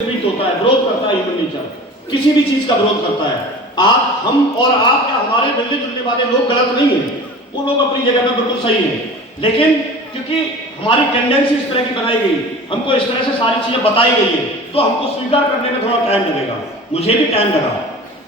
होता है, विरोध करता है ह्यूमन नेचर, किसी भी चीज का विरोध करता है। आप, हम और आप या हमारे मिलने जुलने वाले लोग गलत नहीं है, वो लोग अपनी जगह में बिल्कुल सही है, लेकिन क्योंकि हमारी टेंडेंसी इस तरह की बनाई गई, हमको इस तरह से सारी चीजें बताई गई है, तो हमको स्वीकार करने में थोड़ा टाइम लगेगा। मुझे भी टाइम लगा।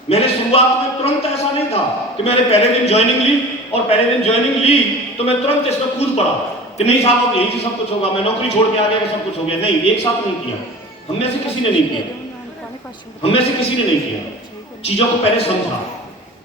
मेरे शुरुआत में तुरंत ऐसा नहीं था कि मैंने पहले दिन ज्वाइनिंग ली और पहले दिन ज्वाइनिंग ली तो मैं तुरंत इसमें कूद पड़ा कि नहीं साहब अब यही सब कुछ होगा, मैं नौकरी छोड़ के आ गया सब कुछ हो गया। नहीं, एक साथ नहीं किया, हम में से किसी ने नहीं किया, हम में से किसी ने नहीं किया। चीजों को पहले समझा,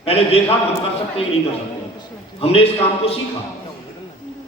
पहले देखा हम कर सकते हैं कि नहीं कर सकते, हमने इस काम को सीखा।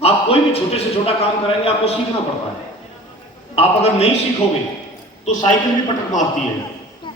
आप कोई भी छोटे से छोटा काम करेंगे आपको सीखना पड़ता है। आप अगर नहीं सीखोगे तो साइकिल भी पटक मारती है,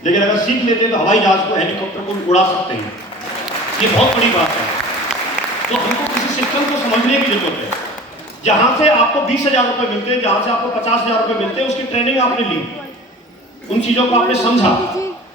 लेकिन अगर सीख लेते हैं तो हवाई जहाज को, हेलीकॉप्टर को भी उड़ा सकते हैं। ये बहुत बड़ी बात है। तो हमको किसी सिस्टम को समझने की जरूरत है। जहां से आपको 20,000 रुपए मिलते हैं, जहां से आपको 50,000 रुपए मिलते हैं, उसकी ट्रेनिंग आपने ली, उन चीजों को आपने समझा,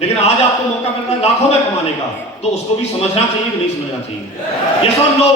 लेकिन आज आपको मौका मिल रहा है लाखों में कमाने का, तो उसको भी समझना चाहिए कि नहीं समझना चाहिए? यस और नो?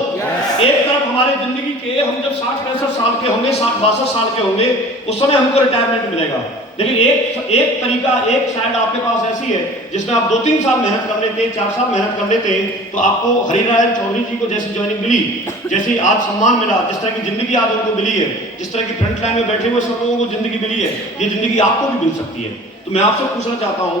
एक तरफ हमारे जिंदगी के, हम जब 60-65 साल के होंगे, 60-62 साल के होंगे, उस समय हमको रिटायरमेंट मिलेगा। लेकिन एक तरीका, एक साइड आपके पास ऐसी है जिसमें आप 2-3 साल मेहनत कर लेते, 4 साल मेहनत कर लेते, तो आपको हरिनारायण चौधरी जी को जैसी ज्वाइनिंग मिली, जैसे आज सम्मान मिला, जिस तरह की जिंदगी आज उनको मिली है, जिस तरह की फ्रंट लाइन में बैठे हुए सब लोगों को जिंदगी मिली है, ये जिंदगी आपको भी मिल सकती है। तो मैं आपसे पूछना चाहता हूं,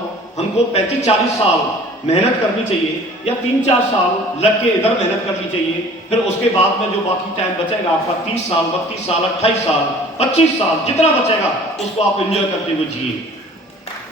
हमको 35-40 साल मेहनत करनी चाहिए या 3-4 साल लग के इधर मेहनत करनी चाहिए, फिर उसके बाद में जो बाकी टाइम बचेगा आपका 30 साल, 32 साल, 28 साल, 25 साल, जितना बचेगा उसको आप एंजॉय करते हुए जिए।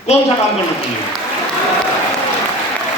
कौन सा काम करना चाहिए?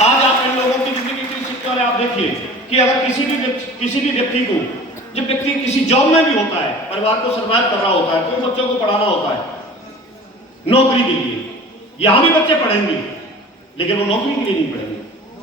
आज आप इन लोगों की जिंदगी की सीखने वाले आप देखिए कि अगर किसी भी व्यक्ति को, जब व्यक्ति किसी जॉब में भी होता है, परिवार को सर्वाइव कर रहा होता है, तो बच्चों को पढ़ाना होता है नौकरी के लिए। यहां भी बच्चे पढ़ेंगे, लेकिन वो नौकरी के लिए नहीं पढ़ेंगे,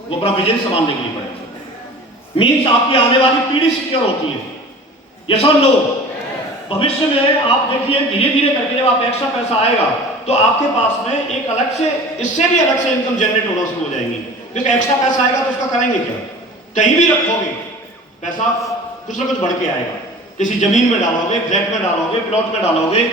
वो अपना बिजनेस संभालने के लिए पढ़ेंगे। मीन्स आपकी आने वाली पीढ़ी सिक्योर होती है। यस और नो? भविष्य में आप देखिए धीरे धीरे करके जब आप एक्स्ट्रा पैसा आएगा तो आपके पास में एक अलग से, इससे भी अलग से इनकम जनरेट होना शुरू हो जाएंगी, क्योंकि एक्स्ट्रा पैसा आएगा तो उसका करेंगे क्या? कहीं भी रखोगे पैसा कुछ ना कुछ बढ़ के आएगा। किसी जमीन में डालोगे, फ्लैट में डालोगे, प्लॉट में डालोगे,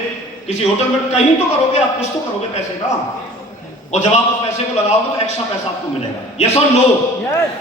किसी होटल में, कहीं तो करोगे आप, कुछ तो करोगे पैसे का, और जब आप उस पैसे को लगाओगे तो एक्स्ट्रा पैसा आपको मिलेगा। यस और नो?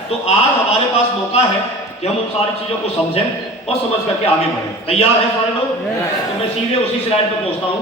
तो आज हमारे पास मौका है कि हम उन सारी चीजों को समझें और समझ करके आगे बढ़ें। तैयार है सारे लोग? तो मैं सीधे उसी स्लाइड पे पहुंचता हूं।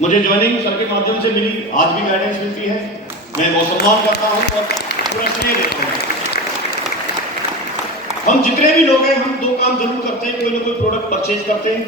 मुझे ज्वाइनिंग सर के माध्यम से मिली, आज भी गाइडेंस मिलती है, मैं बहुत सम्मान करता हूं और पूरा स्नेह देता हूं। हम जितने भी लोग हैं, हम 2 काम जरूर करते हैं, कोई ना कोई प्रोडक्ट परचेज करते हैं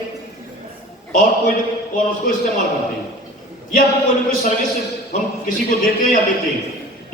और उसको इस्तेमाल करते हैं, या फिर कोई ना कोई सर्विस हम किसी को देते हैं या देते हैं।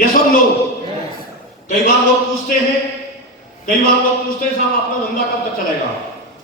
यस और नो? कई बार लोग पूछते हैं साहब अपना धंधा कब तक चलेगा?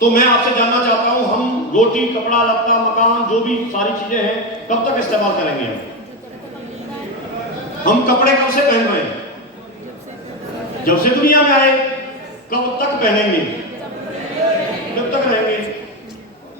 तो मैं आपसे जानना चाहता हूं, हम रोटी, कपड़ा, लत्ता, मकान, जो भी सारी चीजें हैं, कब तक इस्तेमाल करेंगे? हम कपड़े कब से पहन रहे हैं? जब से दुनिया में आए। कब तक पहनेंगे? जब तक रहेंगे।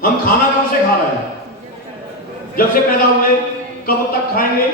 हम खाना कब से खा रहे हैं? जब से पैदा हुए। कब तक खाएंगे?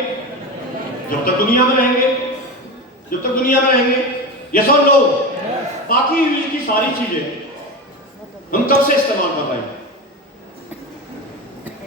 जब तक दुनिया में रहेंगे, जब तक दुनिया में रहेंगे। यस और नो? बाकी यूज की सारी चीजें हम कब से इस्तेमाल कर रहे हैं?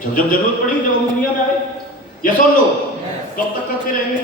जब जब जरूरत पड़ी, जब हम दुनिया में आए। यस और नो? कब तक करते रहेंगे?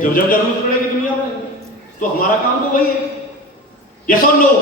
जब जब जरूरत पड़ेगी दुनिया में। तो हमारा काम तो वही है। यस और नो?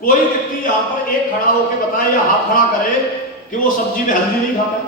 कोई व्यक्ति यहां पर एक खड़ा होकर बताए या हाथ खड़ा करे कि वो सब्जी में हल्दी नहीं खाता,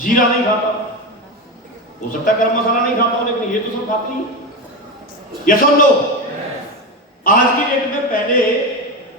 जीरा नहीं खाता, हो सकता है गरम मसाला नहीं खाता हो, लेकिन ये तो सब खाती है। यस और नो? आज की डेट में पहले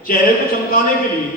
चेहरे को चमकाने के लिए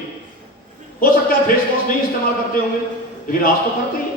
हो सकता है फेस वॉश नहीं इस्तेमाल करते होंगे, लेकिन आज तो करते ही।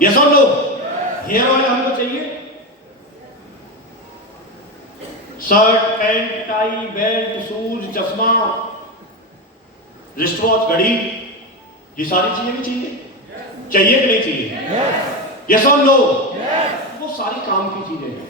यस और नो? हेयर ऑयल हमको चाहिए, shirt, pant, tie, belt, shoes, चश्मा, रिस्ट वॉच, घड़ी, ये सारी चीजें भी चाहिए कि नहीं चाहिए? यस और नो? वो सारी काम की चीजें हैं,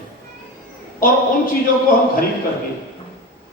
और उन चीजों को हम खरीद करके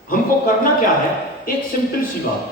हमको करना क्या है? एक सिंपल सी बात,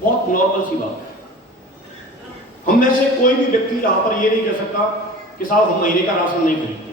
बहुत नॉर्मल सी बात। हम में से कोई भी व्यक्ति यहां पर ये नहीं कह सकता कि साहब हम महीने का राशन नहीं खरीदते।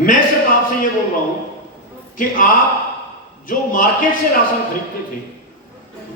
मैं सिर्फ आपसे ये बोल रहा हूं कि आप जो मार्केट से राशन खरीदते थे,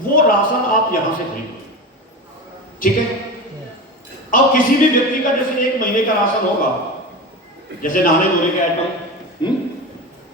वो राशन आप यहां से खरीदते। ठीक है। अब किसी भी व्यक्ति का जैसे 1 महीने का राशन होगा, जैसे नहाने धोने के आइटम,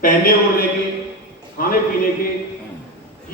पहनने ओढ़ने के, खाने पीने के,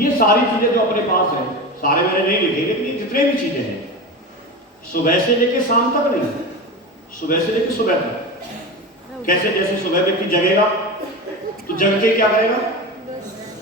ये सारी चीजें जो अपने पास है, सारे मैंने नहीं लिखे लेकिन ये जितने भी चीजें हैं, सुबह से लेके शाम तक नहीं, सुबह से लेके सुबह तक। कैसे? जैसे सुबह व्यक्ति जगेगा तो जग के क्या करेगा?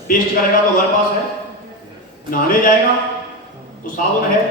पेस्ट करेगा, तो हमारे पास है। नहाने जाएगा तो साबुन है,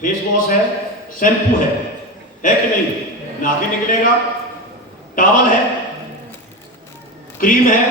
फेस वॉश है, शैम्पू है कि नहीं? नहा के निकलेगा, टॉवल है, क्रीम है,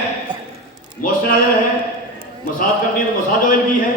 मॉइस्चराइजर है, मसाज करनी है तो मसाज ऑयल भी है।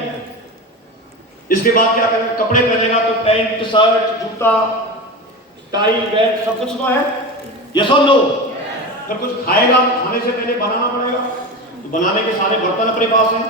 इसके बाद क्या करेगा? कपड़े पहनेगा तो पैंट, शर्ट, जूता, टाई, बेल्ट सब कुछ तो है, यस और नो? फिर कुछ खाएगा, खाने से पहले बनाना पड़ेगा, तो बनाने के सारे बर्तन अपने पास हैं।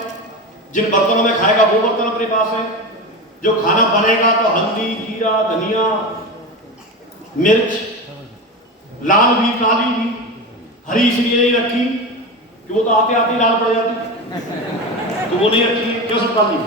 जिन बर्तनों में खाएगा वो बर्तन अपने पास है। जो खाना बनेगा तो हल्दी, जीरा, धनिया, मिर्च, लाल भी, काली भी, हरी इसलिए नहीं रखी कि वो तो आते आते लाल पड़ जाती, तो वो नहीं रखी। क्यों सत्ता जी?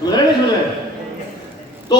समझ रहे नहीं समझ रहे? तो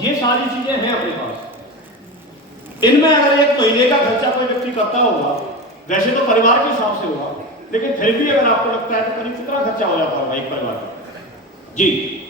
ये सारी चीजें हैं अपने पास। इनमें अगर 1 महीने का खर्चा कोई व्यक्ति करता होगा, वैसे तो परिवार के हिसाब से होगा, लेकिन फिर भी अगर आपको लगता है तो करीब कितना खर्चा हो जाता होगा एक परिवार का? जी,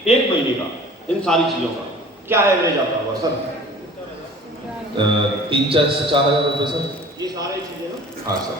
1 महीने का इन सारी चीजों का क्या एवरेज आता होगा सर? 3-4 से 4 हज़ार रुपये सर। ये सारी चीजें ना? हाँ सर।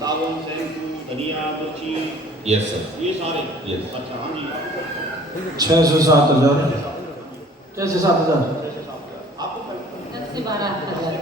साबुन, शैम्पू, धनिया, मिर्ची, यस सर। ये सारे? यस। अच्छा, हाँ जी। 6 से 7 हज़ार। 6 से 7 हज़ार। आपको 10 से 12 हज़ार।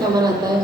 कवर आता है।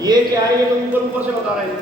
ये क्या है? ये तो ऊपर ऊपर से बता रहे हैं,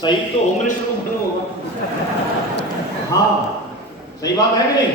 सही तो होम मिनिस्टर को मालूम होगा। हाँ, सही बात है कि नहीं?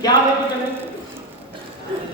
क्या लेके चले?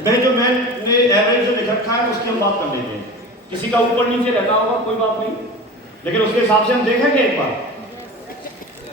मैंने जो मैंने एवरेज जो लिख रखा है उसकी हम बात कर लेते हैं। किसी का ऊपर नीचे रहता होगा, कोई बात नहीं, लेकिन उसके हिसाब से हम देखेंगे एक बार।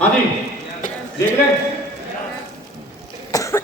हाँ जी, देख रहे हैं?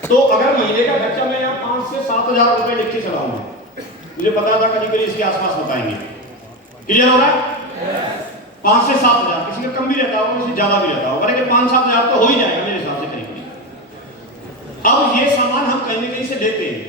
तो अगर महीने का खर्चा मैं यहाँ 5 से 7 हज़ार रुपए लिख के चलाऊंगा, मुझे पता था कभी कभी इसके आसपास बताएंगे। क्लियर हो रहा है? 5 से 7 हज़ार, किसी का कम भी रहता होगा, किसी ज्यादा भी रहता होगा, लेकिन 5-7 हज़ार तो हो ही जाएगा मेरे हिसाब से करीब। अब ये सामान हम कहीं ना कहीं से लेते हैं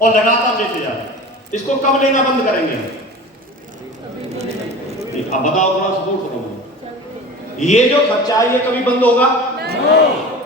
और लगातार लेते जा रहे हैं, इसको कब लेना बंद करेंगे? अब बताओ, थोड़ा सपोर्ट करो। ये जो खर्चा है ये कभी बंद होगा?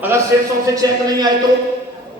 अगर सेल्स से चेक नहीं आए तो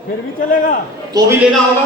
फिर भी चलेगा, तो भी लेना होगा।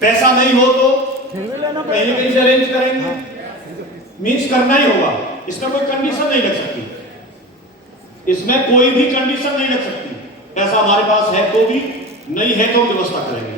पैसा नहीं हो तो फिर भी लेना कहीं ना कहीं से अरेंज करेंगे, मीन्स करना ही होगा। इसमें कोई कंडीशन नहीं लग सकती, इसमें कोई भी कंडीशन नहीं लग सकती। पैसा हमारे पास है तो भी, नहीं है तो हम व्यवस्था करेंगे।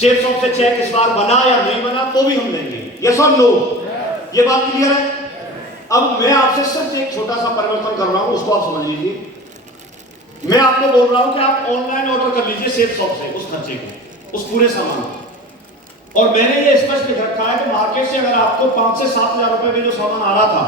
सेल्स ऑफ से चेक इस बार बना या नहीं बना तो भी हम लेंगे, यस और नो? ये बात क्लियर है? अब मैं आपसे सिर्फ एक छोटा सा परिवर्तन कर रहा हूं, उसको आप समझ लीजिए। मैं आपको बोल रहा हूं कि आप ऑनलाइन ऑर्डर कर लीजिए सेल्स ऑफ से उस खर्चे को, उस पूरे सामान को। और मैंने ये स्पष्ट लिख रखा है कि मार्केट से अगर आपको 5 से 7 हज़ार रुपए में जो सामान आ रहा था,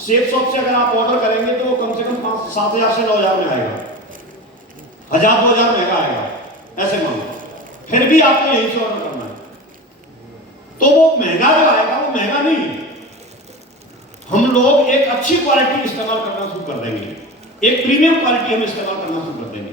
सेल्स ऑफ से अगर आप ऑर्डर करेंगे तो वो कम से कम 5-7 हज़ार से 9 हज़ार में आएगा, 1000-2 हज़ार महंगा आएगा, ऐसे मान लो। फिर भी आपको यहीं से ऑर्डर करना है, तो वो महंगा जो आएगा वो महंगा नहीं है। हम लोग एक अच्छी क्वालिटी इस्तेमाल करना शुरू कर देंगे, एक प्रीमियम क्वालिटी हम इस्तेमाल करना शुरू कर देंगे।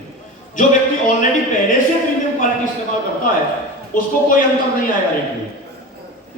जो व्यक्ति ऑलरेडी पहले से प्रीमियम क्वालिटी इस्तेमाल करता है उसको कोई अंतर नहीं आएगा रेट में,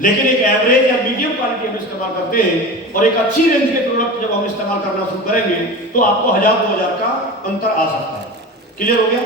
लेकिन एक एवरेज या मीडियम क्वालिटी हम इस्तेमाल करते हैं और एक अच्छी रेंज के प्रोडक्ट जब हम इस्तेमाल करना शुरू करेंगे तो आपको 1000-2 हज़ार का अंतर आ सकता है। क्लियर हो गया?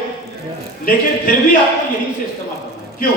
लेकिन फिर भी आपको यहीं से इस्तेमाल करना है। क्यों?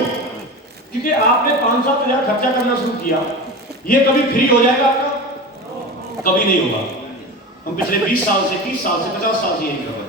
क्योंकि आपने 5-7 हज़ार खर्चा करना शुरू किया, ये कभी फ्री हो जाएगा आपका? कभी नहीं होगा। हम पिछले 20 साल से, 30 साल से, 50 साल से यही कर रहे हैं।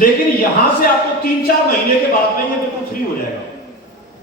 लेकिन यहां से आपको 3-4 महीने के बाद में ये बिल्कुल फ्री हो जाएगा।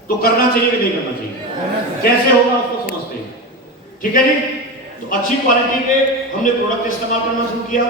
तो करना चाहिए कि नहीं करना चाहिए? कैसे होगा उसको समझते हैं, ठीक है जी? तो अच्छी क्वालिटी के हमने प्रोडक्ट इस्तेमाल करना शुरू किया।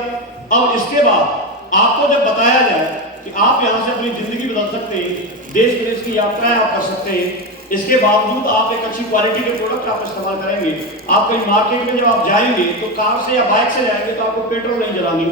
अब इसके बाद आपको जब बताया जाए कि आप यहां से अपनी जिंदगी बदल सकते हैं, देश विदेश की यात्राएं आप कर सकते हैं, इसके बावजूद आप एक अच्छी क्वालिटी के प्रोडक्ट आप इस्तेमाल करेंगे। आप कहीं मार्केट में जब आप जाएंगे तो कार से या बाइक से जाएंगे तो आपको पेट्रोल नहीं जलानी,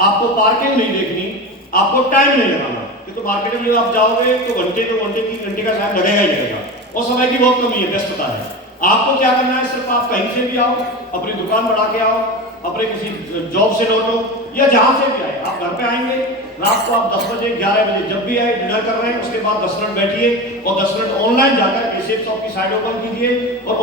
आपको पार्किंग नहीं देखनी, आपको टाइम नहीं लगाना। तो मार्केट में आप जाओगे तो घंटे 2 घंटे 3 घंटे का टाइम लगेगा ही लगेगा, और समय की बहुत कमी है, व्यस्तता है। आपको क्या करना है? सिर्फ आप कहीं से भी आओ, अपनी दुकान बढ़ा के आओ, अपने किसी जॉब से लौटो या जहां से भी आए, आप घर पे आएंगे, रात को आप 10 बजे 11 बजे जब भी आए डिनर कर रहे हैं उसके बाद 10 मिनट बैठिए और 10 मिनट ऑनलाइन जाकर के सेफ शॉप की साइट ओपन कीजिए और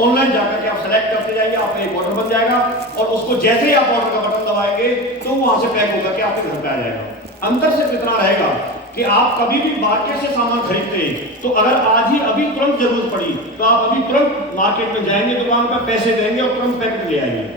ऑनलाइन जाकर के आप सेलेक्ट करते जाइए, आपका एक ऑर्डर बन जाएगा और उसको जैसे ही आप ऑर्डर का बटन दबाएंगे तो वहां से पैक होकर के आपके घर पे आ जाएगा। अंतर सिर्फ इतना रहेगा कि आप कभी भी मार्केट से सामान खरीदते हैं तो अगर आज ही अभी तुरंत जरूरत पड़ी तो आप अभी तुरंत मार्केट में जाएंगे, दुकान पर पैसे देंगे और तुरंत पैकेट ले आएंगे।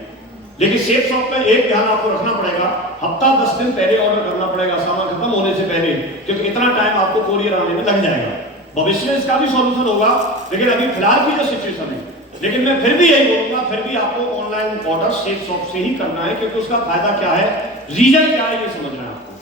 लेकिन सेफ शॉप में एक ध्यान आपको रखना पड़ेगा, हफ्ता 10 दिन पहले ऑर्डर करना पड़ेगा सामान खत्म होने से पहले, क्योंकि इतना टाइम आपको कोरियर आने में लग जाएगा। भविष्य में इसका भी सॉल्यूशन होगा, लेकिन अभी फिलहाल की जो सिचुएशन है, लेकिन मैं फिर भी यही बोलूंगा, फिर भी आपको ऑनलाइन ऑर्डर सेफ शॉप से ही करना है, क्योंकि उसका फायदा क्या है, रीजन क्या है, ये समझना है आपको।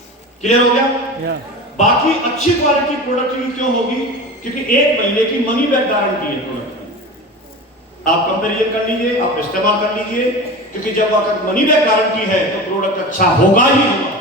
क्लियर हो गया? बाकी अच्छी क्वालिटी प्रोडक्ट की क्यों होगी? क्योंकि 1 महीने की मनी बैक गारंटी है प्रोडक्ट की। आप कंपैरिजन कर लीजिए, आप इस्तेमाल कर लीजिए, क्योंकि जब अगर मनी बैक गारंटी है तो प्रोडक्ट अच्छा होगा ही होगा,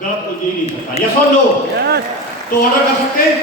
गलत तो ये नहीं सकता। यस और नो? तो ऑर्डर कर सकते हैं।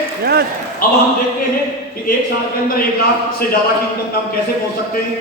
अब हम देखते हैं कि 1 साल के अंदर 1 लाख से ज्यादा की इनकम हम कैसे पहुंच सकते हैं,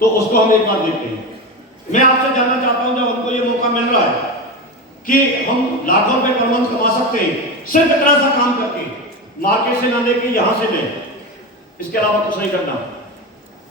तो उसको हम एक बार देखते हैं। मैं आपसे जानना चाहता हूं, जब हमको ये मौका मिल रहा है कि हम लाखों रुपए पर मंथ कमा सकते हैं सिर्फ इतना सा काम करके, मार्केट से ना लेके यहां से ले, इसके अलावा कुछ नहीं करना।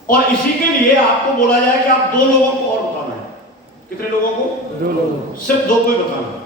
और इसी के लिए आपको बोला जाए कि आप 2 लोगों को और बताना है। कितने लोगों को? 2 लोगों। सिर्फ 2 को ही बताना है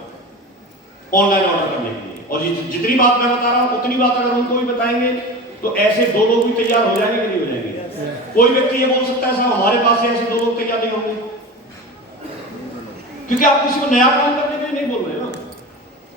ऑनलाइन ऑर्डर करने के लिए। और जितनी बात मैं बता रहा हूं उतनी बात अगर उनको भी बताएंगे तो ऐसे 2 लोग भी तैयार हो जाएंगे कि नहीं हो जाएंगे? कोई व्यक्ति ये बोल सकता है साहब हमारे पास से ऐसे 2 लोग तैयार नहीं होंगे, क्योंकि आप किसी को नया काम करने के लिए नहीं बोल रहे ना,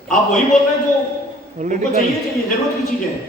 आप वही बोल रहे हैं जो उनको चाहिए जरूरत की चीजें हैं।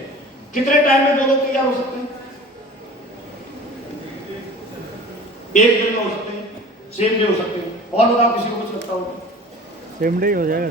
कितने टाइम में 2 लोग तैयार हो सकते हैं? 1 दिन में हो सकते हैं, सेम डे हो सकते हैं। और बताओ किसी को कुछ लगता हो? सेम डे हो जाएगा,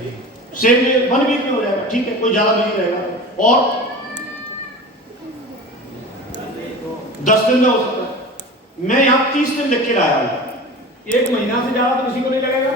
सेम डे 1 वीक में हो जाएगा, ठीक है, कोई ज्यादा नहीं रहेगा। और 10 दिन में हो सकता है। मैं यहां 30 दिन लिख के लाया हूं, 1 महीना से ज्यादा तो किसी को नहीं लगेगा।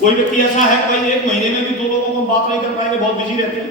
कोई व्यक्ति ऐसा है कि भाई 1 महीने में भी 2 लोगों को हम बात नहीं कर पाएंगे, बहुत बिजी रहते हैं,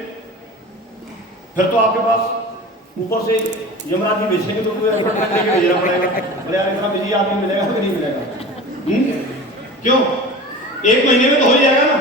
फिर तो आपके पास ऊपर से यमराज जी भेजेंगे तो भेजना पड़ेगा। बोले यार इतना बिजी आदमी मिलेगा कि नहीं मिलेगा? क्यों? 1 महीने में तो हो ही जाएगा ना?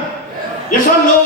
यस और नो?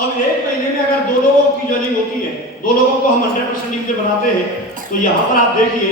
अब 1 महीने में अगर 2 लोगों की जॉइनिंग होती है, 2 लोगों को हम 100% यूजर बनाते हैं, तो यहां पर आप देखिए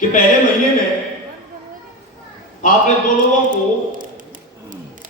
कि पहले महीने में आपने 2 लोगों को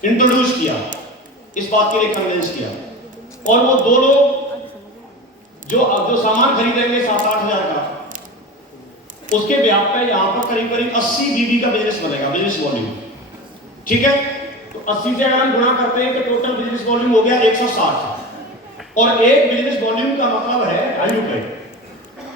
इंट्रोड्यूस किया, इस बात के लिए कन्विंस किया, और वो 2 लोग जो सामान खरीदेंगे 7-8 हजार का, उसके ब्याज पे यहां पर करीब करीब 80 बीबी का बिजनेस बनेगा, बिजनेस वॉल्यूम। ठीक है, तो 80 से अगर हम गुणा करते हैं तो टोटल बिजनेस वॉल्यूम हो गया 160, और एक बिजनेस वॉल्यूम का मतलब है 2.5 रुपए।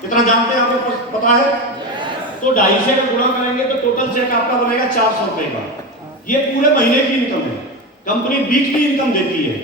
कितना जानते हैं आपको पता है? तो 2.5 से अगर गुणा करेंगे तो टोटल चेक आपका बनेगा 400 रुपए का। ये पूरे महीने की इनकम है। कंपनी वीकली इनकम देती है,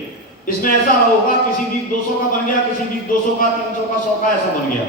इसमें ऐसा होगा किसी वीक 200 का बन गया, किसी वीक 200 का, 300 का, 100 का ऐसा बन गया,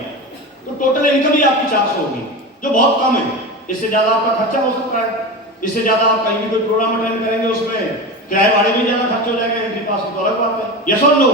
तो टोटल इनकम ही आपकी 400 होगी, जो बहुत कम है। इससे ज्यादा आपका खर्चा हो सकता है, इससे ज्यादा आप कहीं भी कोई प्रोग्राम अटेंड करेंगे उसमें किराए भाड़े भी ज्यादा खर्च हो जाएगा, इनके पास तो अलग बात है। यस और नो?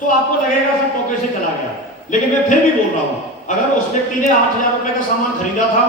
तो आपको लगेगा सब पॉकेट से चला गया, लेकिन मैं फिर भी बोल रहा हूं, अगर उस व्यक्ति ने 8,000 रुपए का सामान खरीदा था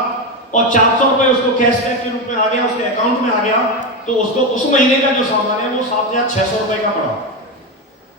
और 400 रुपए उसको कैशबैक के रूप में आ गया, उसके अकाउंट में आ गया, तो उसको उस महीने का जो सामान है वो 7,600 रुपए का पड़ा।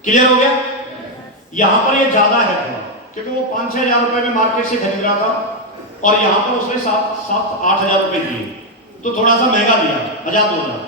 क्लियर हो गया? यहां पर ये ज्यादा है थोड़ा, क्योंकि वो 5-6 हजार रुपए में मार्केट से खरीद रहा था और यहां पर उसने 7-8 हजार रुपए दिए, तो थोड़ा सा महंगा लिया, 1,000-2,000।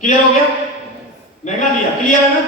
क्लियर हो गया? महंगा लिया। क्लियर है ना?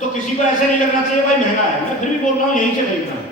तो किसी को ऐसे नहीं लगना चाहिए भाई महंगा है, मैं फिर भी बोल रहा हूं यहीं से खरीदना है।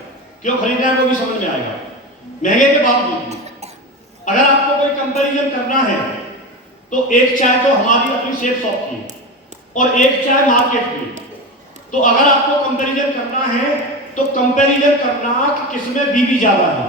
क्यों खरीदना है वो भी समझ में आएगा। महंगे के बावजूद अगर आपको कोई कंपैरिजन करना है तो एक चाय तो हमारी अपनी सेफ शॉप की और एक चाय मार्केट की, तो अगर आपको कंपैरिजन करना है तो कंपैरिजन करना कि किसमें बीबी ज्यादा है।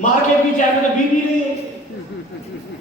मार्केट की चाय में तो बीबी नहीं है,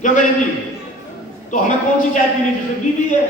क्यों करें जी? तो हमें कौन सी चाय पीनी जिसमें बीबी है?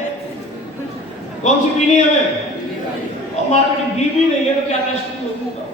कौन सी पीनी है हमें? और मार्केट में बीबी नहीं है तो क्या टेस्ट होगा?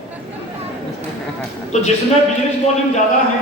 तो जिसमें बिजनेस वॉल्यूम ज्यादा है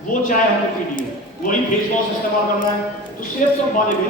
वो चाय हमें पीनी है, वही फेस वॉश इस्तेमाल करना है, तो सेफ सब वाले भी।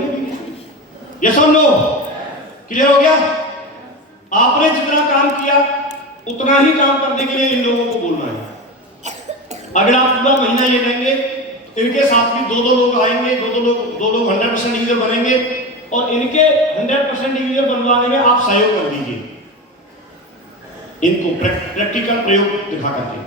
यस और नो? क्लियर हो गया? आपने जितना काम किया उतना ही काम करने के लिए इन लोगों को बोलना है। अगर आप पूरा महीना ये लेंगे, इनके साथ भी 2-2 लोग आएंगे, 2 लोग 100% यूजर बनेंगे और इनके 100% यूजर बनने खुलवाने में आप सहयोग कर दीजिए, इनको प्रैक्टिकल प्रयोग दिखा करके,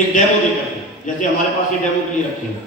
एक डेमो दे करके, जैसे हमारे पास ये डेमो के लिए रखे हैं।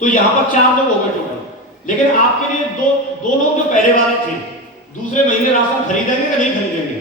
तो यहाँ पर 4 लोग हो गए टोटल, लेकिन आपके लिए दो लोग जो पहले वाले थे दूसरे महीने राशन खरीदेंगे या नहीं खरीदेंगे?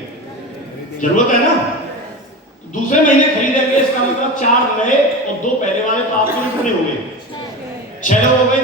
जरूरत है ना, दूसरे महीने खरीदेंगे, इसका मतलब 4 नए और 2 पहले वाले, तो आपके लिए कितने हो गए? 6 लोग हो गए।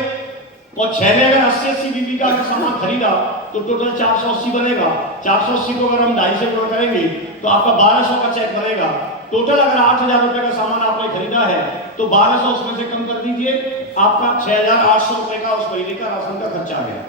और 6 में अगर 80-80 बीबी का सामान खरीदा तो टोटल 480 बनेगा। 480 को अगर हम 2.5 से गुणा करेंगे तो आपका 1200 का चेक बनेगा। टोटल अगर 8000 रुपए का सामान आपने खरीदा है तो 1200 उसमें से कम कर दीजिए, आपका 6800 रुपए का उस महीने का राशन का खर्चा आ गया,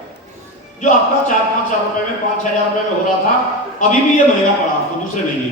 जो आपका 4-5 हजार रुपए में, 5-6 हजार रुपए में हो रहा था। अभी भी ये महंगा पड़ा आपको, दूसरे महीने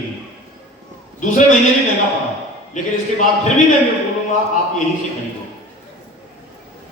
भी महंगा पड़ा, लेकिन इसके बाद फिर भी मैं बोलूंगा आप यहीं से खरीदो।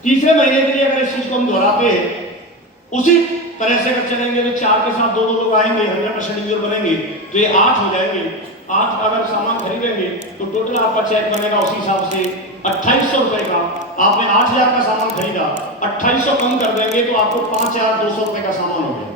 तीसरे महीने के लिए अगर इस चीज को हम दोहराते हैं, उसी तरह से अगर चलेंगे तो 4 के साथ 2 लोग आएंगे, 100% यूजर बनेंगे, तो ये 8 हो जाएंगे। 8 अगर सामान खरीदेंगे तो टोटल आपका चेक बनेगा उसी हिसाब से 2800 रुपए का। आपने 8000 का सामान खरीदा, 2800 कम कर देंगे तो आपको 5200 रुपए का सामान हो गया,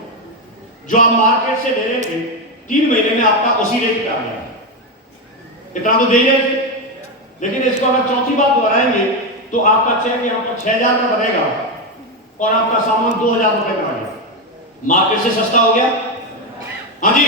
जो आप मार्केट से ले रहे थे 3 महीने में आपका उसी रेट पे आ गया। इतना तो दे ही रहे थे, लेकिन इसको अगर चौथी बार दोहराएंगे तो आपका चेक यहाँ पर 6000 का बनेगा और आपका सामान 2000 रुपए का आ गया। मार्केट से सस्ता हो गया। हाँ जी,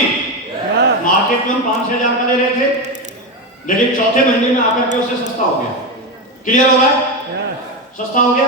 मार्केट में हम 5-6 हजार का ले रहे थे, लेकिन चौथे महीने में आकर के उससे सस्ता हो गया। क्लियर हो रहा है? सस्ता हो गया।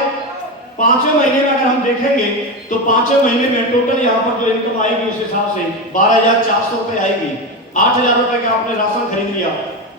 5वें महीने में अगर हम देखेंगे तो 5वें महीने में टोटल यहाँ पर जो इनकम आएगी उस हिसाब से 12400 रुपए आएगी। 8000 रुपए का आपने राशन खरीद लिया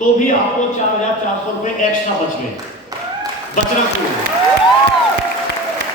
तो भी आपको 4400 रुपए एक्स्ट्रा बच गए। बचना क्यों?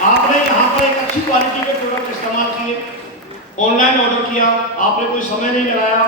आपने यहाँ पर एक अच्छी क्वालिटी के प्रोडक्ट इस्तेमाल किए, ऑनलाइन ऑर्डर किया, आपने कोई समय नहीं लगाया,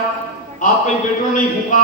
आप कोई पेट्रोल नहीं फूका,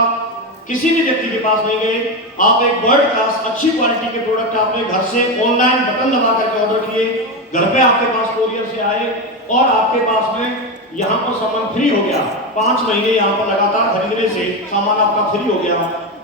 किसी भी व्यक्ति के पास नहीं गए, आप एक वर्ल्ड क्लास अच्छी क्वालिटी के प्रोडक्ट आपने घर से ऑनलाइन बटन दबा करके ऑर्डर किए, घर पे आपके पास कोरियर से आए और आपके पास में यहाँ पर सामान फ्री हो गया। 5 महीने यहाँ पर लगातार खरीदने से सामान आपका फ्री हो गया।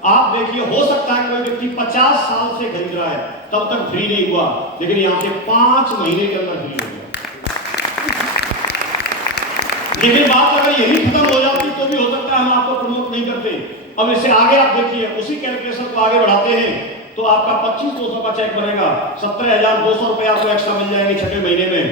आप देखिए, हो सकता है कोई व्यक्ति 50 साल से खरीद रहा है तब तक फ्री नहीं हुआ, लेकिन यहाँ से 5 महीने के अंदर फ्री हो गया। लेकिन बात अगर यही खत्म हो जाती तो भी हो सकता है हम आपको प्रमोट नहीं करते। अब इससे आगे आप देखिए, उसी कैलकुलेशन को आगे बढ़ाते हैं तो आपका 25,200 का चेक बनेगा, 17,200 रुपए आपको एक्स्ट्रा मिल जाएंगे 6वें महीने में।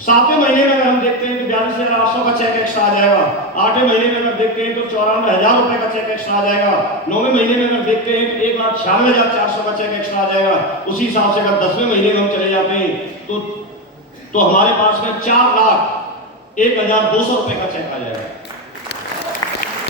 7वें महीने में अगर हम देखते हैं तो 42,800 का चेक एक्स्ट्रा आ जाएगा। 8वें महीने में अगर देखते हैं तो 94,000 रुपए का चेक एक्स्ट्रा आ जाएगा। 9वें महीने में अगर देखते हैं तो 1,96,400 का चेक एक्स्ट्रा आ जाएगा। उसी हिसाब से अगर 10वें महीने में हम चले जाते हैं तो हमारे पास में 4,01,200 रुपए का चेक आ जाएगा।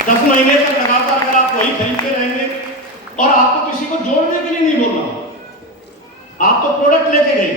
10 महीने तक लगातार अगर आप वही खरीदते रहेंगे, और आपको किसी को जोड़ने के लिए नहीं बोल रहा, आप तो प्रोडक्ट लेके गए,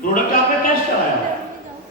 प्रोडक्ट आपने टेस्ट कराया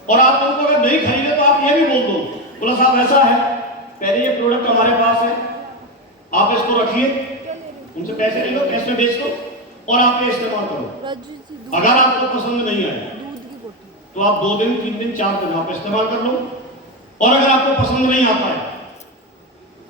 और आप उनको अगर नहीं खरीदे तो आप ये भी बोल दो, बोला साहब ऐसा है, पहले ये प्रोडक्ट हमारे पास है, आप इसको रखिए, उनसे पैसे ले लो, कैश में बेच दो और आप ये इस्तेमाल करो। अगर आपको पसंद नहीं आया तो आप 2 दिन 3 दिन 4 दिन आप इस्तेमाल कर लो, और अगर आपको पसंद नहीं आता है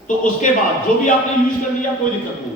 तो उसके बाद जो भी आपने यूज कर लिया कोई दिक्कत नहीं,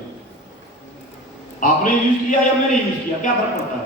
आपने यूज किया या मैंने यूज किया, क्या फर्क पड़ता है?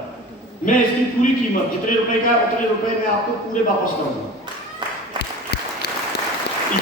मैं इसकी पूरी कीमत जितने रुपए का उतने रुपए मैं आपको पूरे वापस करूंगा।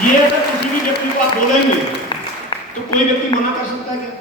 ये अगर किसी भी व्यक्ति को आप बोलेंगे तो कोई व्यक्ति मना कर सकता है क्या?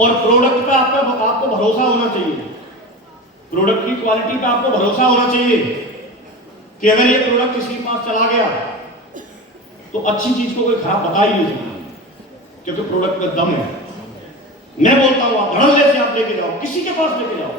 और प्रोडक्ट का आपको भरोसा होना चाहिए, प्रोडक्ट की क्वालिटी का आपको भरोसा होना चाहिए कि अगर ये प्रोडक्ट किसी के पास चला गया तो अच्छी चीज को कोई खराब बता ही नहीं सकता, क्योंकि प्रोडक्ट में दम है। मैं बोलता हूं आप धड़ल्ले से आप लेके जाओ, किसी के पास लेके जाओ,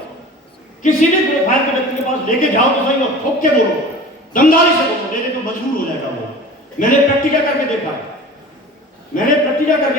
किसी भी प्रोफाइल के व्यक्ति के पास लेके जाओ तो सही, वो ठोक के बोलो, दमदारी से बोलो, लेने को मजबूर हो जाएगा वो। मैंने प्रैक्टिकल करके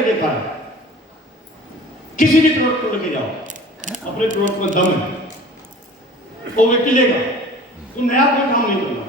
देखा है, किसी भी प्रोडक्ट को लेके जाओ, अपने प्रोडक्ट में दम है, वो व्यक्ति लेगा, तो नया कोई काम नहीं करना,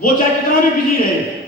वो चाहे कितना भी बिजी रहे,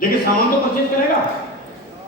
लेकिन सामान तो परचेज करेगा।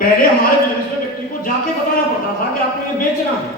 पहले हमारे बिजनेस में व्यक्ति को जाके बताना पड़ता था कि आपको ये बेचना है,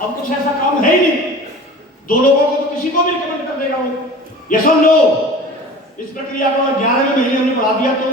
अब कुछ ऐसा काम है ही नहीं, 2 लोगों को तो किसी को भी रिकमेंड कर देगा वो। यस और नो? इस प्रक्रिया को 11वें महीने हमने बढ़ा दिया तो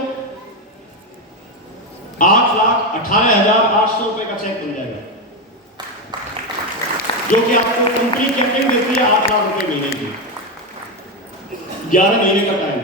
8,18,800 रुपए का चेक बन जाएगा, जो कि आपको कंपनी चेकिंग देती है 8 लाख रुपए महीने की। 11 महीने का टाइम,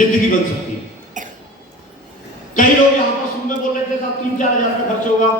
जिंदगी बन सकती है। कई लोग यहाँ पर शुरू में बोल रहे थे साहब 3-4 हजार का खर्च होगा,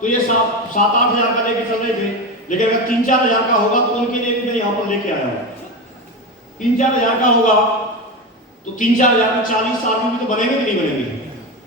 तो ये 7-8 हजार का लेके चल रहे थे, लेकिन अगर 3-4 हजार का होगा तो उनके लिए भी मैं यहाँ पर लेके आया हूँ। 3-4 हजार का होगा तो 3-4 हजार में 40 साल में भी तो बनेंगे कि नहीं बनेंगे?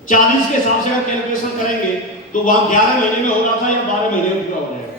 40 के हिसाब से अगर कैलकुलेशन करेंगे तो वहां 11 महीने में हो रहा था या 12 महीने में पूरा हो जाएगा।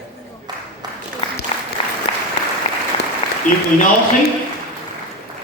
1 महीना और सही।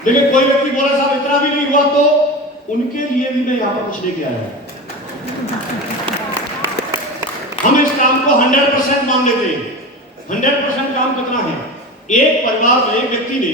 लेकिन कोई व्यक्ति बोला साहब इतना भी नहीं हुआ, तो उनके लिए भी मैं यहाँ पर कुछ लेके आया हूं। हम इस काम को 100% मान लेते हैं। 100% काम कितना है? एक परिवार में, एक व्यक्ति ने,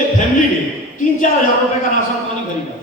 एक फैमिली ने 3-4 हजार रुपए का राशन पानी खरीदा,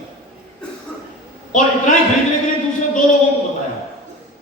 और इतना ही खरीदने के लिए दूसरे 2 लोगों को बताया,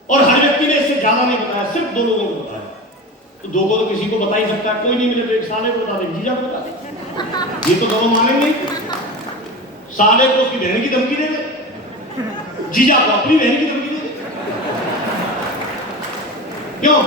और हर व्यक्ति ने इससे ज्यादा नहीं बताया, सिर्फ 2 लोगों को बताया। तो 2 को तो किसी को बता ही सकता है, कोई नहीं मिले तो एक साले को बता दे, जीजा को बता दे, ये तो दोनों मानेंगे। साले को उसकी बहन की धमकी दे दे, जीजा को अपनी बहन की धमकी दे दे। क्यों?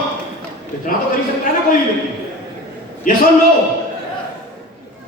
इतना तो कर ही सकता है ना कोई भी व्यक्ति। यस और नो?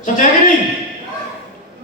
सच है कि नहीं?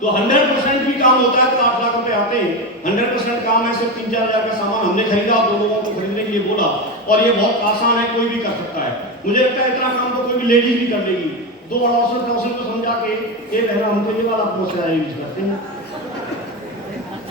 तो 100% भी काम होता है तो 8 लाख रुपए आते हैं। 100% काम है, सिर्फ 3-4 हजार का सामान हमने खरीदा, 2 लोगों को खरीदने के लिए बोला, और ये बहुत आसान है, कोई भी कर सकता है। मुझे लगता है इतना काम तो कोई भी लेडीज भी कर लेगी। 2 अड़ोसन पड़ोसन को समझा के, ये बहना हमको ये वाला पोस्ट यूज करते हैं,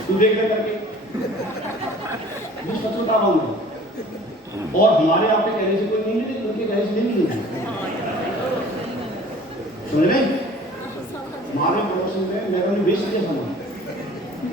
तू देख ले करके, सच बता रहा हूँ। और हमारे आपके कहने से कोई नहीं मिलेगी, उनके कहने से नहीं मिलेगी, समझ रहे? हमारे पड़ोसी में मेरा भी बेच दिया सामान,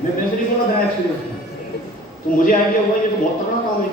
मैं पैसे नहीं बोला था एक्सपीरियंस, तो मुझे आइडिया हुआ ये तो बहुत तगड़ा काम है।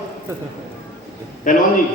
पहलवान जी,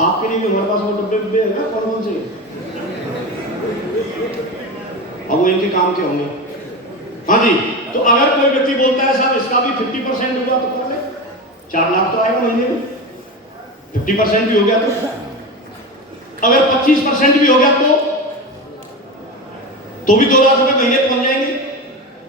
आपके लिए भी हमारे पास वो डब्बे है ना, कौन से, अब वो इनके काम के होंगे। हाँ जी, तो अगर कोई व्यक्ति बोलता है साहब इसका भी 50% हुआ तो कर ले, 4 लाख तो आएगा महीने में। 50% भी हो गया तो, अगर 25% भी हो गया तो भी 2 लाख रुपए महीने पहुंच जाएंगे।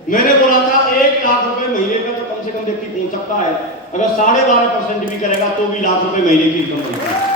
मैंने बोला था 1 लाख रुपए महीने का तो कम से कम व्यक्ति पहुंच सकता है, अगर 12.5% भी करेगा तो भी लाख रुपए महीने की इनकम बनती है।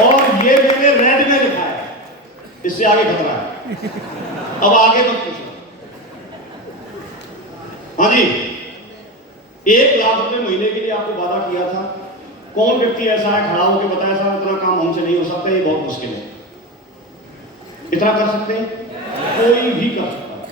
और ये मैंने रेड में लिखा है, इससे आगे खतरा है। अब आगे मत पूछो। हाँ जी, 1 लाख रुपए महीने के लिए आपको वादा किया था। कौन व्यक्ति ऐसा है खड़ा होकर बताया साहब इतना काम हमसे नहीं हो सकता, ये बहुत मुश्किल है। इतना कर सकते हैं? कोई भी कर सकता है।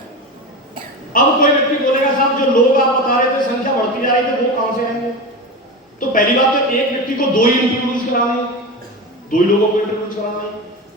अब कोई व्यक्ति बोलेगा साहब जो लोग आप बता रहे थे संख्या बढ़ती जा रही थी, वो कहां से आएंगे? तो पहली बात तो एक व्यक्ति को 2 ही इंटरव्यूज कराने, 2 ही लोगों को इंटरव्यूज कराना है।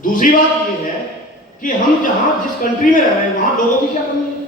दूसरी बात ये है कि हम जहां जिस कंट्री में रह रहे हैं वहां लोगों की क्या कमी है?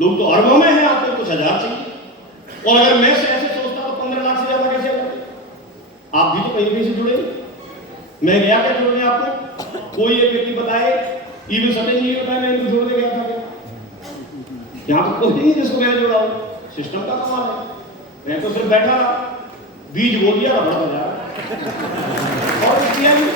लोग तो अरबों में हैं, आपको कुछ हजार चाहिए। और अगर मैं से ऐसे सोचता तो 15 लाख से ज्यादा कैसे करते? आप भी तो कहीं से जुड़े। मैं गया क्या जोड़ने आपको? कोई एक व्यक्ति बताए, इवन सटेज नहीं बताया मैं इनको जोड़ने गया था क्या? यहाँ तो कोई नहीं जिसको मैंने जोड़ा हो। सिस्टम का कमाल है। मैं तो सिर्फ बैठा रहा, बीज बो दिया, रबड़ बजा और किया नहीं।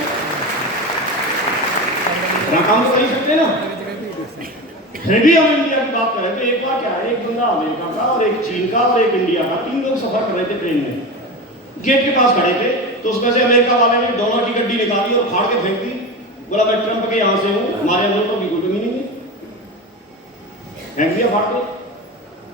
काम तो कर ही सकते ना। फिर भी हम इंडिया की बात करें तो एक बार क्या है, एक बंदा अमेरिका का और एक चीन का और एक इंडिया का, 3 लोग सफर कर रहे थे ट्रेन में। गेट के पास खड़े थे तो उसमें से अमेरिका वाले ने डॉलर की गड्डी निकाली और फाड़ के फेंक दी। बोला मैं ट्रंप के यहां से हूं, हमारे अंदर तो कोई कमी नहीं है, फेंक दिया फाड़ के।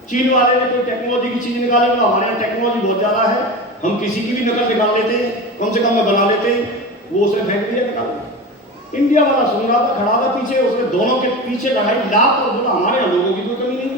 चीन वाले ने कोई टेक्नोलॉजी की चीज निकाली, बोला हमारे यहाँ टेक्नोलॉजी बहुत ज्यादा है, हम किसी की भी नकल निकाल लेते हैं, कम से कम में बना लेते हैं। वो उसने फेंक दिया निकाल। इंडिया वाला सुन रहा था, खड़ा था पीछे, उसने दोनों के पीछे लगाई लात और बोला हमारे यहाँ लोगों की कोई कमी नहीं।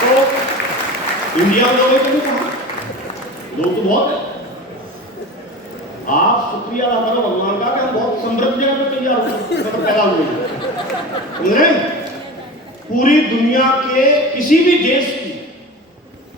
तो इंडिया में लोगों की कहा, लोग तो बहुत है। आप शुक्रिया अदा करो भगवान का कि हम बहुत समृद्ध जगह पे तैयार हुए, पैदा हुए। पूरी दुनिया के किसी भी देश की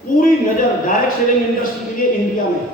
पूरी नजर डायरेक्ट सेलिंग इंडस्ट्री के लिए इंडिया में।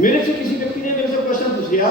मेरे से किसी व्यक्ति ने मेरे से क्वेश्चन पूछ लिया,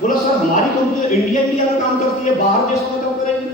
बोला सर हमारी कंपनी इंडिया में काम करती है, बाहर देशों में काम करेगी?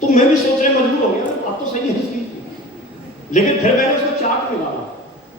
तो मैं भी सोचने मजबूर हो गया, अब तो सही है इसकी। लेकिन फिर मैंने उसका चार्ट निकाला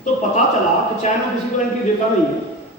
तो पता चला कि चाइना किसी को एंट्री देता नहीं है,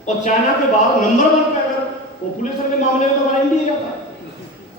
और चाइना के बाद नंबर 1 पे अगर पॉपुलेशन के मामले में तो हमारा इंडिया जाता है।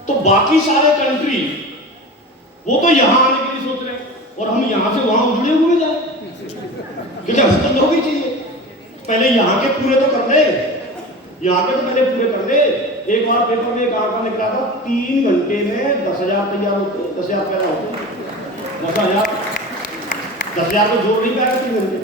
तो बाकी सारे कंट्री वो तो यहां आने के लिए सोच रहे हैं और हम यहां से वहां उजड़े हुए जाए, क्योंकि हम तो लोग ही चाहिए। पहले यहाँ के पूरे तो कर ले, यहाँ के तो पहले पूरे कर ले, एक बार पेपर में एक आंकड़ा निकला था 3 घंटे में 10,000 तैयार होते हैं, 10,000 पैदा होते हैं। 10,000 को जोड़ नहीं पाएगा 3 घंटे,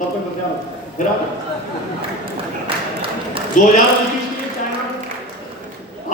तब तक 10,000 फिर 2029 के लिए चाइना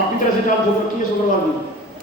आपकी तरह से चाल छोड़ रखी है शुक्रवार की,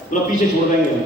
मतलब पीछे छोड़ देंगे हम।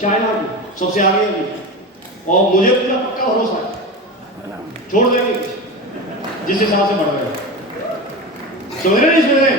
चाइना की सबसे आगे है और मुझे पूरा पक्का भरोसा है छोड़ देंगे जिस हिसाब से बढ़ रहे हैं। समझ रहे नहीं समझ रहे?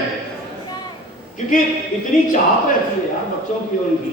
क्योंकि इतनी चाहत रहती है यार बच्चों की और इनकी,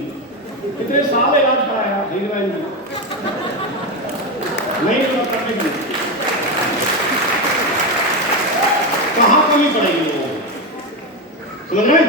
कितने साल इलाज कराया ठीक है नहीं करने की कहाँ कमी पड़ेगी लोगों को, समझ रहे?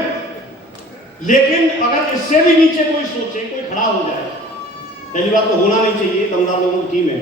लेकिन अगर इससे भी नीचे कोई सोचे, कोई खड़ा हो जाए, पहली बात तो होना नहीं चाहिए, दमदार लोगों की टीम है,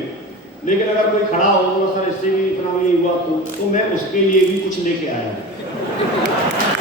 लेकिन अगर कोई खड़ा हो सर इससे भी इतना नहीं हुआ तो मैं उसके लिए भी कुछ लेके आया हूं।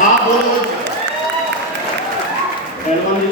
आप बोलो पहलवान जी,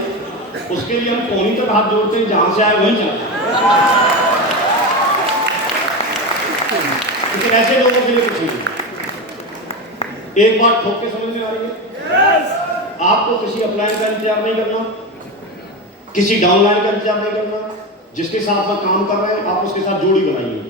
उसके लिए हम कोनी तक हाथ जोड़ते हैं, जहां से आए वहीं जाते हैं। लेकिन ऐसे लोगों के लिए कुछ नहीं। एक बात ठोक के समझ में आ रही है, आपको किसी अपलाइन का इंतजार नहीं करना, किसी डाउनलाइन का इंतजार नहीं करना, जिसके साथ आप काम कर रहे हैं आप उसके साथ जोड़ी बनाइए।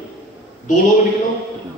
2 लोग निकलो,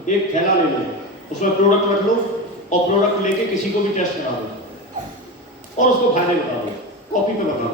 एक थैला ले लो, उसमें प्रोडक्ट रख लो और प्रोडक्ट लेके किसी को भी टेस्ट करा दो और उसको फायदे बता दो, कॉपी पे बता दो।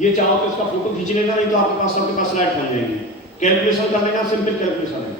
ये चाहो तो इसका फोटो खींच लेना, नहीं तो आपके पास सबके पास स्लाइड बन जाएगी, कैलकुलेशन कर लेना, सिंपल कैलकुलेशन है।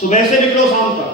सुबह से निकलो शाम तक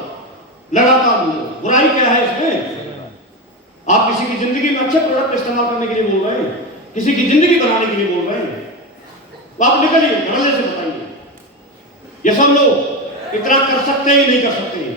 लगातार बोलो, बुराई क्या है इसमें? आप किसी की जिंदगी में अच्छे प्रोडक्ट इस्तेमाल करने के लिए बोल रहे हैं, किसी की जिंदगी बनाने के लिए बोल रहे हैं, तो आप निकलिए धड़ल्ले से बताइए। ये सब लोग इतना कर सकते हैं नहीं कर सकते हैं।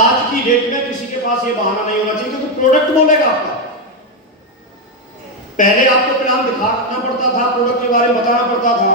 आज की डेट में किसी के पास ये बहाना नहीं होना चाहिए क्योंकि प्रोडक्ट बोलेगा आपका। पहले आपको प्लान दिखाना पड़ता था, प्रोडक्ट के बारे में बताना पड़ता था,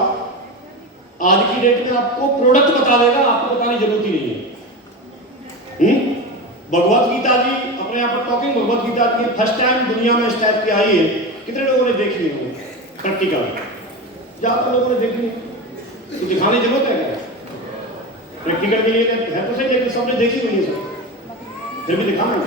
आज की डेट में आपको प्रोडक्ट बता देगा, आपको बताने की जरूरत ही नहीं है। भगवत गीता जी अपने यहाँ पर टॉकिंग भगवत गीता की फर्स्ट टाइम दुनिया में इस टाइप की आई है, कितने लोगों ने देखी है? प्रैक्टिकल ज्यादा लोगों ने देखी तो दिखाने की जरूरत है क्या? प्रैक्टिकल के लिए है तो सही, लेकिन सबने देखी हुई है सर, फिर भी दिखाना है।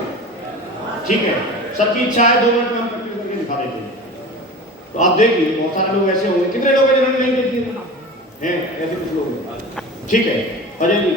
ठीक है, सबकी इच्छा है 2 मिनट में हम प्रैक्टिकल करके दिखा देते हैं, तो आप देखिए बहुत सारे लोग ऐसे होंगे। कितने लोग हैं जिन्होंने नहीं देखी है? ऐसे कुछ लोग। ठीक है अजय जी,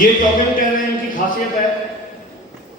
ये टॉकिंग कह रहे हैं, इनकी खासियत है,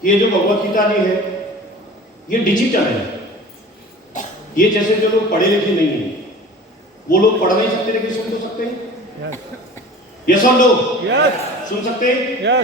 ये जो भगवत गीता जी है ये डिजिटल है। ये जैसे जो लोग पढ़े लिखे नहीं है वो लोग पढ़ नहीं सकते लेकिन सुन तो सकते हैं। ये सब लोग सुन सकते हैं।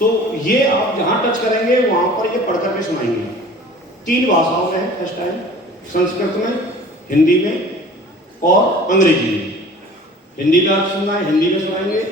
तो ये आप जहां टच करेंगे वहां पर ये पढ़ करके सुनाएंगे। 3 भाषाओं में है फर्स्ट टाइम, संस्कृत में, हिंदी में और अंग्रेजी में। हिंदी में आप सुनना है हिंदी में सुनाएंगे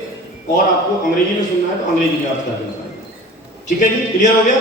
और आपको अंग्रेजी में सुनना है तो अंग्रेजी में आप करके सुनाएंगे। ठीक है जी, क्लियर हो गया?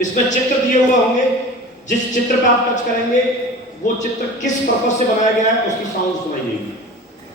इसमें चित्र दिए हुए होंगे, जिस चित्र पे आप टच करेंगे वो चित्र किस पर्पज से बनाया गया है उसकी साउंड सुनाई देगी।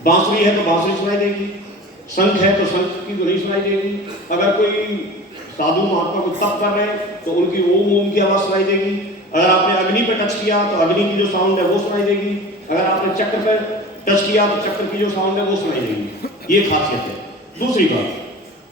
बांसुरी है तो बांसुरी सुनाई देगी, शंख है तो शंख की ध्वनि सुनाई देगी। अगर कोई साधु महात्मा को तप कर रहे हैं तो उनकी ओम की आवाज सुनाई देगी। अगर आपने अग्नि पर टच किया तो अग्नि की जो साउंड है वो सुनाई देगी। अगर आपने चक्र पर टच किया तो चक्र की जो साउंड है वो सुनाई देगी। ये खासियत है। दूसरी बात,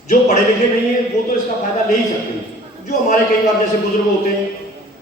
जो पढ़े लिखे नहीं है वो तो इसका फायदा ले ही सकते हैं। जो हमारे कई बार जैसे बुजुर्ग होते हैं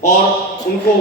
और उनको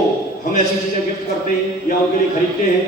हम ऐसी चीजें गिफ्ट करते हैं या उनके लिए खरीदते हैं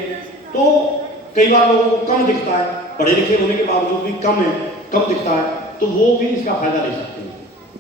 तो कई बार लोगों को कम दिखता है, पढ़े लिखे होने के बावजूद भी कम दिखता है, तो वो भी इसका फायदा ले सकते हैं।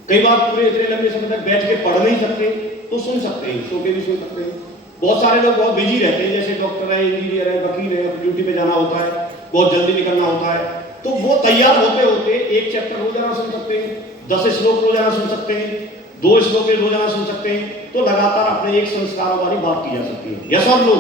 कई बार पूरे इतने लंबे समय तक बैठ के पढ़ नहीं सकते तो सुन सकते हैं, सो के भी सुन सकते हैं। बहुत सारे लोग बहुत बिजी रहते हैं, जैसे डॉक्टर है, इंजीनियर है, वकील है, ड्यूटी पे जाना होता है, बहुत जल्दी निकलना होता है, तो वो तैयार होते होते 1 चैप्टर रोजाना सुन सकते हैं, 10 श्लोक रोजाना सुन सकते हैं, 2 श्लोक रोजाना सुन सकते हैं, तो लगातार अपने एक संस्कारों वाली बात की जा सकती है। यस सब लोग,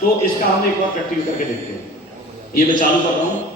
तो इसका हम एक बार प्रैक्टिस करके देखते हैं। ये मैं चालू कर रहा हूँ।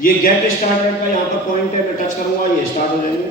ये गेट स्टार्टर का यहाँ पर पॉइंट है, मैं टच करूंगा ये स्टार्ट हो जाएंगे।